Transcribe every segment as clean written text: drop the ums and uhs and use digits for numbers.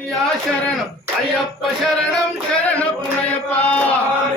అయ్యా శరణం అయ్యప్ప శరణం శరణ పునయప్ప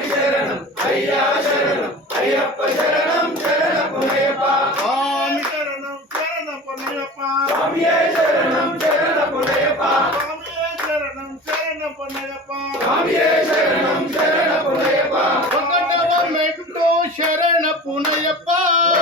శరణం అయ్యా శరణం అయ్యప్ప శరణం శరణ పునయప్ప స్వామి శరణం శరణ పునయప్ప స్వామి శరణం శరణ పునయప్ప స్వామి శరణం శరణ పునయప్ప స్వామి శరణం శరణ పునయప్ప ఒకటవ మెట్టు శరణ పునయప్ప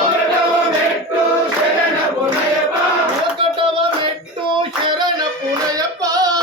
ఒకటవ మెట్టు శరణ పునయప్ప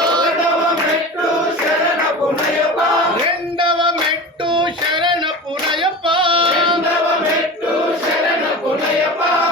ఒకటవ మెట్టు శరణ పునయప్ప రెండవ మెట్టు శరణ పునయప్ప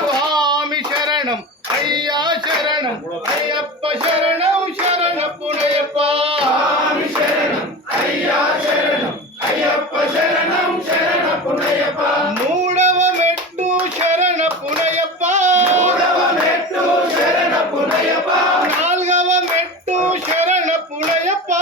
స్వామి శరణం అయ్యా శరణం అయ్యప్ప శరణం శరణ పునయప్ప స్వామి శరణం అయ్యా శరణం అయ్యప్ప శరణం శరణ పునయప్ప మూడవ మెట్టు శరణ పునయప్ప మూడవ మెట్టు శరణ పునయప్ప నాలుగవ మెట్టు శరణ పునయప్ప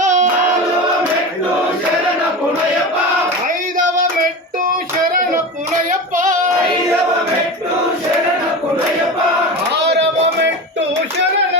ఐదవ మెట్టు శరణ పునయప్ప ఆరవ మెట్టు శరణ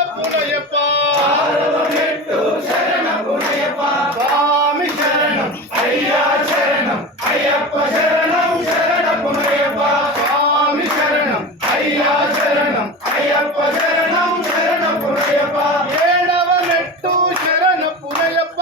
పునయప్ప స్వామి శరణం అయ్యా శరణం అయ్యప్ప శరణం శరణ పునయప్ప స్వామి శరణం అయ్యా శరణం అయ్యప్ప శరణం శరణ పునయప్ప ఏడవ మెట్టు శరణ పునయప్ప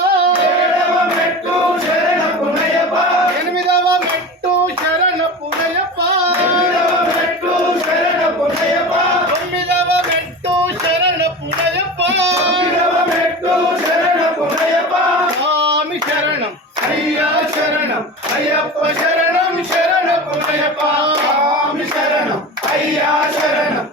ఏడవ మెట్టు శరణ పునయప్ప ఎనిమిదవ మెట్టు శరణ పునయప్ప ఎనిమిదవ మెట్టు శరణ పునయప్ప తొమ్మిదవ మెట్టు శరణ పునయప్ప తొమ్మిదవ మెట్టు శరణ పునయప్ప స్వామి శరణం అయ్యా శరణం అయ్యప్ప శరణం శరణ పునయప్ప స్వామి శరణం అయ్యా శరణం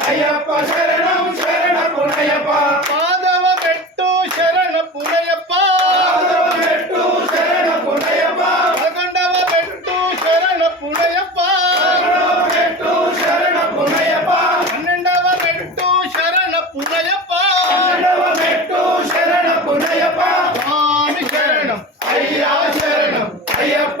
అయ్యప్ప శరణం శరణ పునయప్ప పాదవ మెట్టు శరణ పునయప్ప పాదవ మెట్టు శరణ పునయప్ప పదకొండవ మెట్టు శరణ పునయప్ప పదకొండవ మెట్టు శరణ పునయప్ప పన్నెండవ మెట్టు శరణ పునయప్ప పన్నెండవ మెట్టు శరణ పునయప్ప స్వామి శరణం అయ్యా శరణం అయ్యప్ప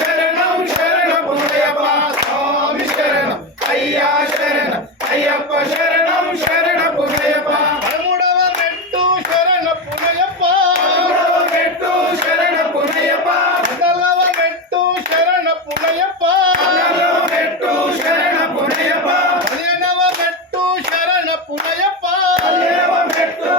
శరణం శరణ పునయప్ప స్వామి శరణం అయ్యా శరణం అయ్యప్ప శరణం శరణ పునయప్ప పదమూడవ మెట్టు శరణ పునయప్ప పదమూడవ మెట్టు శరణ పునయప్ప పదనాలుగవ మెట్టు శరణ పునయప్ప పదనాలుగవ మెట్టు శరణ పునయప్ప పదిహేనవ మెట్టు శరణ పునయప్ప పదిహేనవ మెట్టు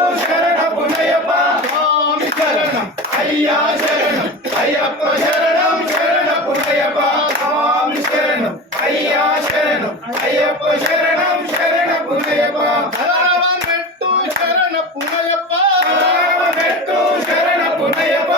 శరణ పునయప్ప స్వామి శరణం అయ్యా శరణం అయ్యప్ప శరణం శరణ పునయప్ప స్వామి శరణం అయ్యా శరణం అయ్యప్ప శరణం శరణ పునయప్ప పదహారవ మెట్టు శరణ పునయప్ప పదహారవ మెట్టు శరణ పునయప్ప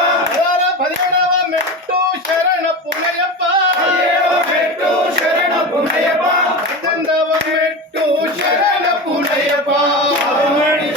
పదిహేడవ మెట్టు శరణ పునయప్ప పదిహేడవ మెట్టు శరణ పునయప్ప పద్దెనిమిదవ మెట్టు శరణ పునయప్ప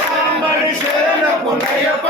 సాంబడి శరణ పునయప్ప